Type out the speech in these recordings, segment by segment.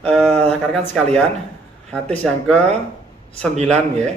Rekan-rekan sekalian, hadis yang ke-9 ya.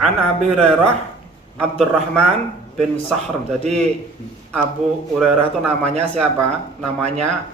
An Abi Hurairah Abdurrahman bin Sahr. Jadi Abu Hurairah itu namanya siapa? Namanya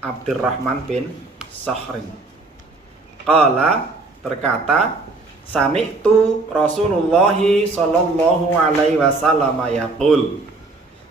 Abdurrahman bin Sahr. Qala, berkata, sami'tu Rasulullah sallallahu alaihi wasallam yaqul.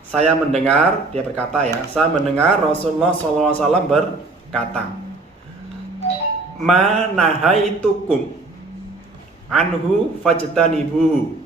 Saya mendengar, dia berkata ya, saya mendengar Rasulullah sallallahu alaihi wasallam berkata, ma nahaitukum anhu fajtanibuhu.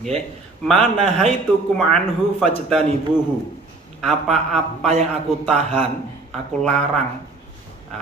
Nggih, ma nahaitukum anhu fajtanibuhu. Apa-apa yang aku tahan, aku larang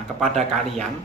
kepada kalian,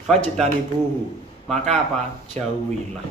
fajtanibuhu, maka apa? Jauhilah.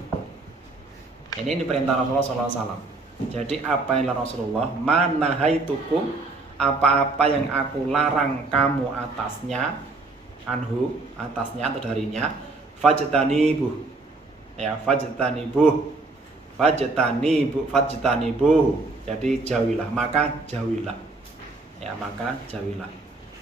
Ini perintah Rasulullah sallallahu alaihi wasallam. Jadi apa yang Rasulullah, ma nahaitukum, apa-apa yang aku larang kamu atasnya, anhu, atasnya atau darinya, fajtanibuh. Ya, fajtanibuh. Fajtanibuh. Jadi jauhilah, maka jauhilah. Ya, maka jauhilah.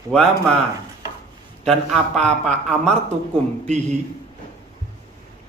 Wa ma, dan apa-apa amartukum bihi,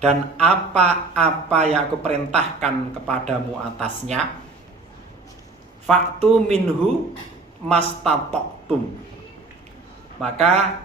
dan apa-apa yang aku perintahkan kepadamu atasnya, fa'tu minhu mastatoktum, maka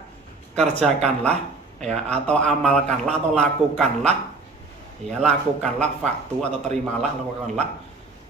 kerjakanlah ya, atau amalkanlah atau lakukanlah ya, lakukanlah, fa'tu atau terimalah, lakukanlah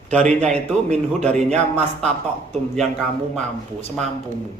darinya itu, minhu darinya, mastatoktum yang kamu mampu, semampumu.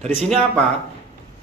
Dari sini apa?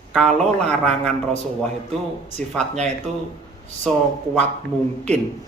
Kalau larangan Rasulullah itu sifatnya itu so kuat mungkin,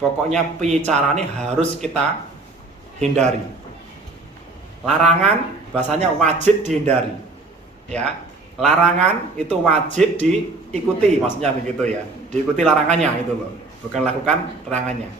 pokoknya bicaranya harus kita hindari. Larangan bahasanya wajib dihindari ya, larangan itu wajib diikuti, maksudnya begitu ya, diikuti larangannya itu loh, bukan lakukan larangannya.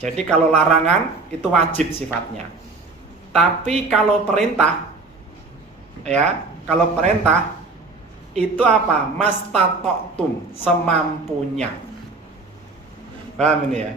Jadi kalau larangan itu wajib sifatnya, tapi kalau perintah ya, kalau perintah itu apa? Mastatoktum, semampunya. Paham ini ya?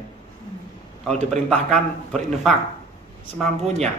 Kalau diperintahkan berinfak, semampunya.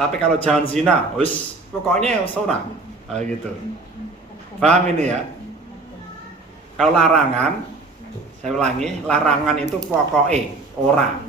Tapi kalau jangan zina, wis pokoknya seorang, gitu. Paham ini ya? Kalau larangan, saya ulangi, larangan itu pokoknya orang.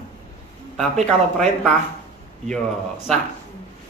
Tapi kalau perintah, yo sak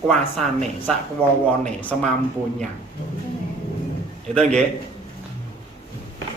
kuasane, sak kuwowone, semampunya. Itu nggih.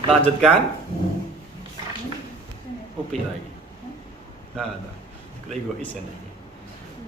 Kita lanjutkan. Upi lagi. Nah. Egois lagi.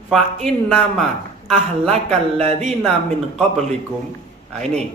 Fa innama ahlakal ladzina min qablikum. Nah ini.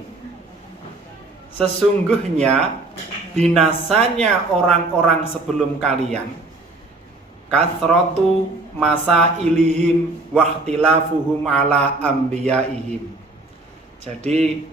Sesungguhnya binasanya orang-orang sebelum kalian, kasratu masailihim wahtilafuhum ala anbiyaihim. Jadi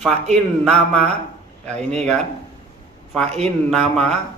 fa'in nama ya, ini kan fa'in nama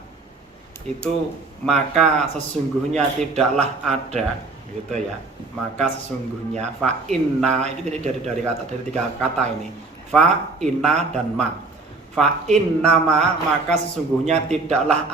itu maka sesungguhnya tidaklah ada, gitu ya, maka sesungguhnya fa'inna ini dari tiga kata ini, fa'inna dan ma. Fa'in nama maka sesungguhnya tidaklah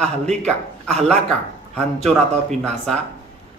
ahlaka hancur atau binasa,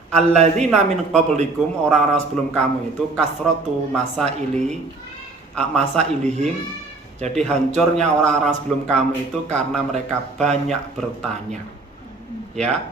alladzina min qablikum, orang-orang sebelum kamu itu, kasratu masailihim, jadi hancurnya orang-orang sebelum kamu itu karena mereka banyak bertanya ya,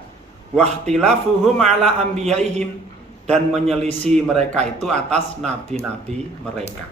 wahtilafuhum ala anbiyaihim, dan menyelisih mereka itu atas nabi-nabi mereka.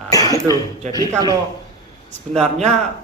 Nah begitu. Jadi kalau sebenarnya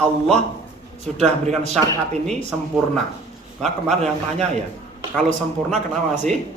Allah sudah memberikan syariat ini sempurna, maka kemarin yang tanya ya, kalau sempurna kenapa masih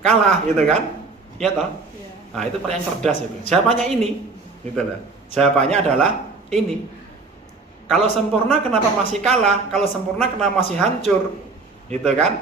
kalah, gitu kan ya toh? Nah itu pertanyaan cerdas itu. Jawabannya ini, gitu lah. Jawabannya adalah ini. Kalau sempurna kenapa masih kalah? Kalau sempurna kenapa masih hancur? Gitu kan?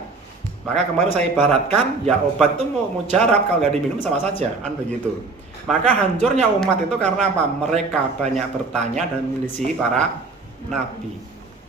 Maka kemarin saya ibaratkan ya, obat itu mujarab, kalau nggak diminum sama saja, kan begitu. Maka hancurnya umat itu karena apa? Mereka banyak bertanya dan menyelisih para nabi.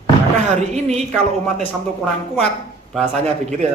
Maka hari ini kalau umat Islam itu kurang kuat, bahasanya begitu ya,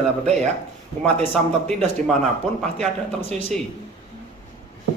umat Islam tertindas dimanapun pasti ada yang tersisih.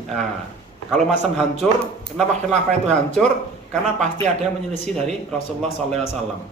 Nah, kalau masam hancur, kenapa khilafah itu hancur? Karena pasti ada yang menyelisih dari Rasulullah SAW,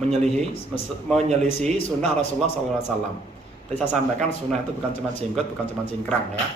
menyelisih sunnah Rasulullah SAW. Tadi saya sampaikan sunnah itu bukan cuma jenggot, bukan cuma cingkrang ya.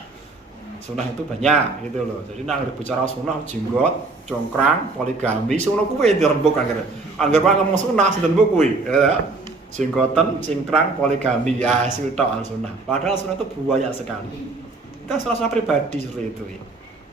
Sunnah itu banyak gitu loh. Jadi nang bicara sunnah jenggot, congkrang, poligami, sunnah kuwi dirembuk kan. Angger ngomong sunnah sinten kuwi ya. Jenggoten, cingkrang, poligami ya sitok al sunnah. Padahal sunnah itu banyak sekali. Kita sunnah pribadi seperti itu ya.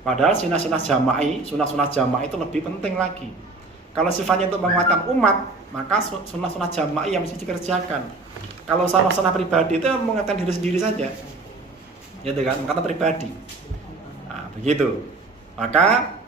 Padahal sunnah-sunnah jama'i, sunnah-sunnah jama'i itu lebih penting lagi. Kalau sifatnya untuk menguatkan umat, maka sunnah-sunnah jama'i yang mesti dikerjakan. Kalau sunnah pribadi itu menguatkan diri sendiri saja. Gitu kan, kata pribadi. Nah, begitu. Maka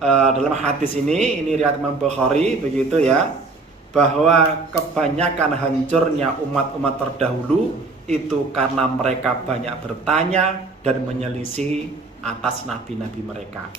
dalam hadis ini riwayat Imam Bukhari begitu ya, bahwa kebanyakan hancurnya umat-umat terdahulu itu karena mereka banyak bertanya dan menyelisih atas nabi-nabi mereka.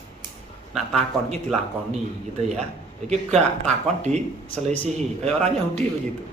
Nah, takon ini dilakoni gitu ya. Iki gak takon diselisihi. Kayak orang Yahudi begitu.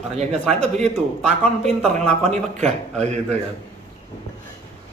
Orang yang Nasrani itu begitu, takon pinter ngelakoni megah, gitu kan.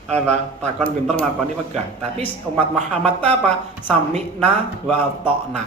Apa? Takon pinter ngelakoni megah. Tapi umat Muhammad itu apa? Sami'na wa ata'na.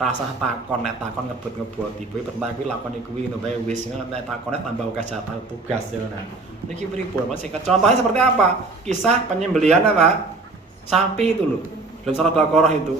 Rasa takon ngebut-ngebut ibu pernah kuwi lakoni kuwi ngono bae wis nek takone tambah akeh jatah tugas ya nah. Niki pripun Mas? Contohnya seperti apa? Kisah penyembelihan apa? Sapi itu loh. Dalam surat Baqarah itu.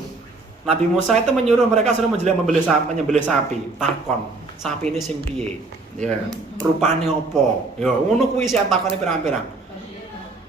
Nabi Musa itu menyuruh mereka suruh menyembelih sapi. Takon, sapi ini sing piye? Ya, rupane opo? Ya, ngono kuwi sing takone pirang-pirang.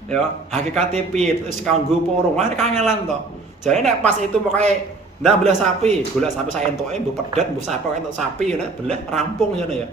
Ya, hakikate piye? Wis kanggo porong, lah kangelan to. Jadi nek pas itu pokoke ndak belah sapi, golek sapi sak entuke mbok pedet, mbok sapi entuk sapi ya belah rampung ya ya.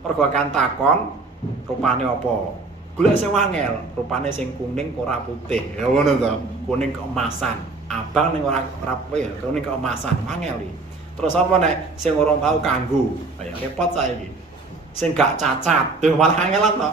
Mergo kan takon rupane opo? Golek sing wangel, rupane sing kuning ora putih. Ya ngono to, kuning keemasan. Abang ning ora ya, kuning keemasan, wangel iki. Terus apa nek sing ora tau kanggo? Ya repot saiki. Sing gak cacat, tuh malah angelan to.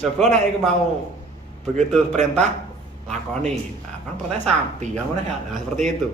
Coba nek iku mau begitu perintah lakoni. Nah, kan perintah sapi, kamu kan seperti itu.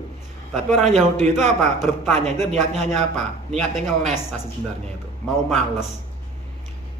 Tapi orang Yahudi itu apa? Bertanya itu niatnya hanya apa? Niatnya ngeles sebenarnya itu. Mau males.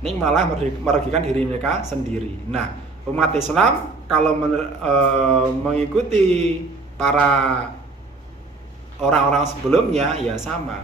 Ini malah merugikan diri mereka sendiri. Nah, umat Islam kalau mengikuti para orang-orang sebelumnya ya sama.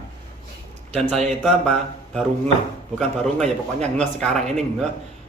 Dan saya itu apa? Baru bukan baru ya, pokoknya sekarang ini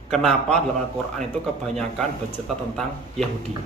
Kenapa dalam Al-Quran itu kebanyakan bercerita tentang Yahudi?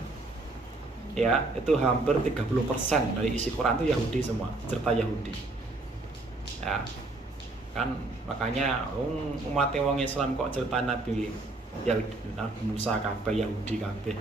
Ya, itu hampir 30% dari isi Quran itu Yahudi semua, cerita Yahudi. Ya, kan makanya umat wong Islam kok cerita Nabi Nabi Musa kabeh Yahudi kabeh.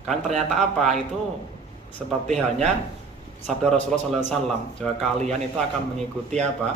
Kan ternyata apa? Itu seperti halnya sabda Rasulullah SAW, bahwa kalian itu akan mengikuti apa?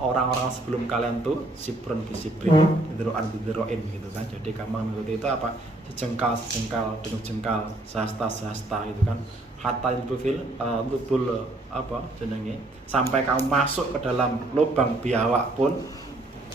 Orang-orang sebelum kalian tuh sibron bisibrin, dideroin gitu kan. Jadi kamu mengikuti itu apa? Sejengkal, denuk jengkal, sahasta gitu kan. Hatta ilbufil, lubul apa jenenge? Sampai kamu masuk ke dalam lubang biawak pun,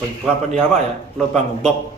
bukan biawak ya, lubang dob.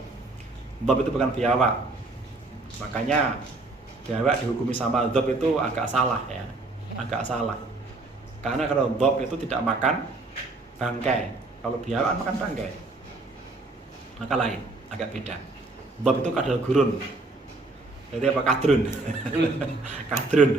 Dob itu bukan biawak. Makanya biawak dihukumi sama dob itu agak salah ya, agak salah. Karena kalau dob itu tidak makan bangkai, kalau biawak makan bangkai, maka lain, agak beda. Dob itu kadal gurun, jadi apa kadrun, kadrun.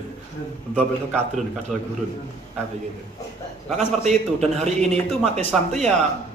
Dob itu kadrun, kadal gurun, begitu. Maka seperti itu. Dan hari ini itu umat Islam itu ya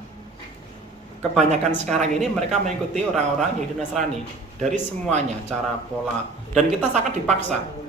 kebanyakan sekarang ini mereka mengikuti orang-orang Yahudi Nasrani dari semuanya, cara pola, dan kita sangat dipaksa.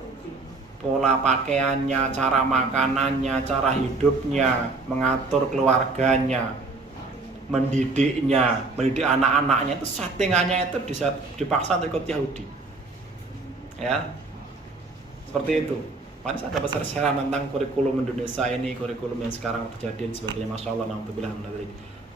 Pola pakaiannya, cara makanannya, cara hidupnya, mengatur keluarganya, mendidik anak-anaknya itu settingannya itu dipaksa untuk ikut Yahudi. Ya, seperti itu. Mana saya dapat share tentang kurikulum Indonesia ini, kurikulum yang sekarang terjadi sebagainya, masya Allah, alhamdulillah.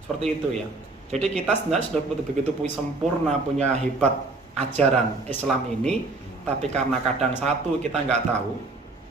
Seperti itu ya. Jadi kita sebenarnya sudah begitu sempurna punya hebat ajaran Islam ini. Tapi karena kadang satu kita nggak tahu,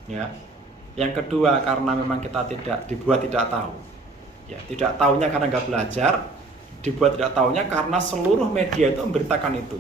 ya. Yang kedua karena memang kita dibuat tidak tahu, ya. Tidak tahunya karena nggak belajar, dibuat tidak tahunya karena seluruh media itu memberitakan itu,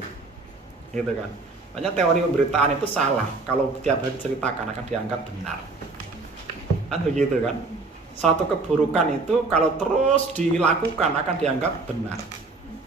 gitu kan. Makanya teori pemberitaan itu salah. Kalau tiap hari diceritakan akan dianggap benar, kan begitu kan. Satu keburukan itu kalau terus dilakukan akan dianggap benar.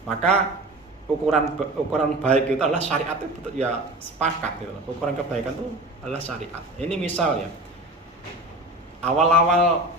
Maka ukuran baik itu adalah syariat itu ya sepakat gitu. Ukuran kebaikan itu adalah syariat. Ini misal ya, awal-awal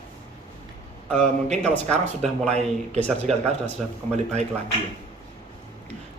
mungkin kalau sekarang sudah mulai geser juga, sekarang sudah kembali baik lagi ya.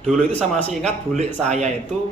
Dulu itu saya masih ingat bule saya itu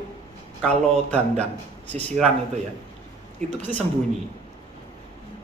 kalau dandan sisiran itu ya, itu pasti sembunyi.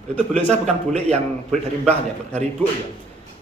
Itu bule saya bukan bule yang bule dari mbah ya, dari ibu ya.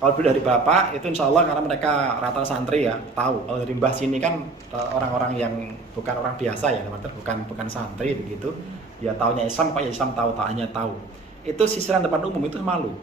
Kalau bule dari bapak itu insya Allah karena mereka rata santri ya, tahu. Kalau dari mbah sini kan orang-orang yang bukan orang biasa ya, bukan santri begitu. Ya taunya Islam, Pak ya Islam tahu, taknya tahu. Itu sisiran depan umum itu malu.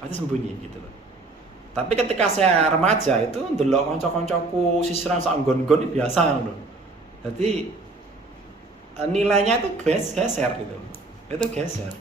Pasti sembunyi gitu loh. Tapi ketika saya remaja itu ndelok kanca-kancaku sisiran sak nggon-nggon biasa loh. Jadi nilainya itu geser gitu. Itu geser.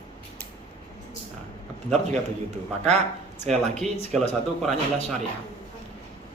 Nah, benar juga begitu. Maka sekali lagi segala satu ukurannya adalah syariat.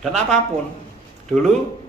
Dan apapun dulu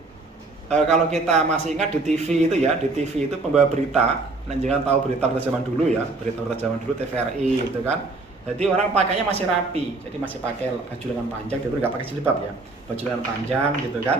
kalau kita masih ingat di TV itu ya, di TV itu pembawa berita, dan jangan tahu berita zaman dulu ya, berita zaman dulu TVRI gitu kan. Jadi orang pakainya masih rapi, jadi masih pakai baju lengan panjang, dia nggak pakai jilbab ya, baju lengan panjang gitu kan,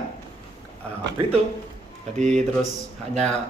begitu. Jadi terus hanya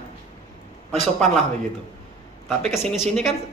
masih sopan lah begitu. Tapi kesini-sini kan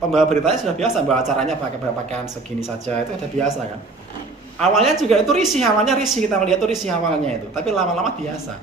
pembawa beritanya sudah biasa, bawa acaranya pakai pakaian segini saja, itu sudah biasa kan. Awalnya juga itu risih, kita melihat itu risih awalnya itu, tapi lama-lama biasa,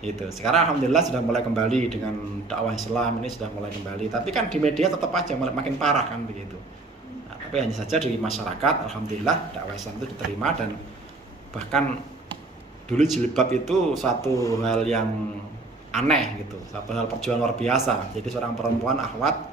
Itu. Sekarang alhamdulillah sudah mulai kembali dengan dakwah Islam ini sudah mulai kembali. Tapi kan di media tetap aja makin parah kan begitu. Nah, tapi hanya saja di masyarakat alhamdulillah dakwah Islam itu diterima dan bahkan dulu jilbab itu satu hal yang aneh gitu, satu hal perjuangan luar biasa. Jadi seorang perempuan akhwat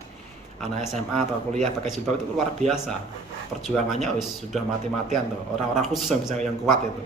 anak SMA atau kuliah pakai jilbab itu luar biasa. Perjuangannya sudah mati-matian tuh. Orang-orang khusus yang kuat itu.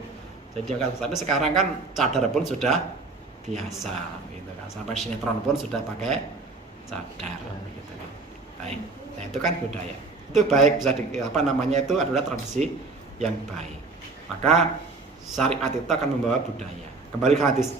Jadi tapi sekarang kan cadar pun sudah biasa gitu kan, sampai sinetron pun sudah pakai cadar gitu kan. Baik, nah itu kan budaya, itu baik, bisa itu adalah tradisi yang baik. Maka syariat itu akan membawa budaya. Kembali ke hadis.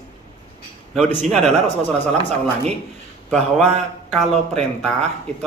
Nah di sini adalah Rasulullah SAW, saya ulangi bahwa kalau perintah itu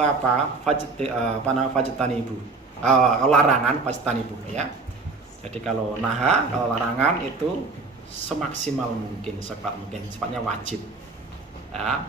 fajtanibu, kalau larangan fajtanibu ya. Jadi kalau larangan itu semaksimal mungkin, secepat mungkin, sifatnya wajib ya,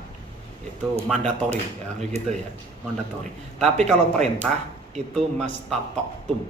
itu mandatori ya, begitu ya, mandatori. Tapi kalau perintah itu mastatoktum,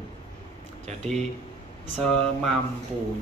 jadi semampu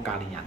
kalian.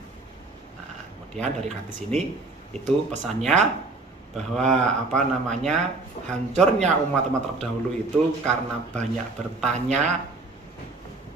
Nah, kemudian dari hadis ini itu pesannya bahwa hancurnya umat-umat terdahulu itu karena banyak bertanya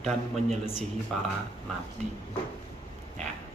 dan menyelisihi para nabi.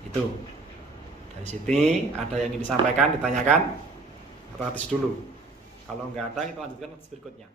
Itu dari sini ada yang ingin disampaikan, ditanyakan atau hadis dulu. Kalau nggak ada kita lanjutkan hadis berikutnya.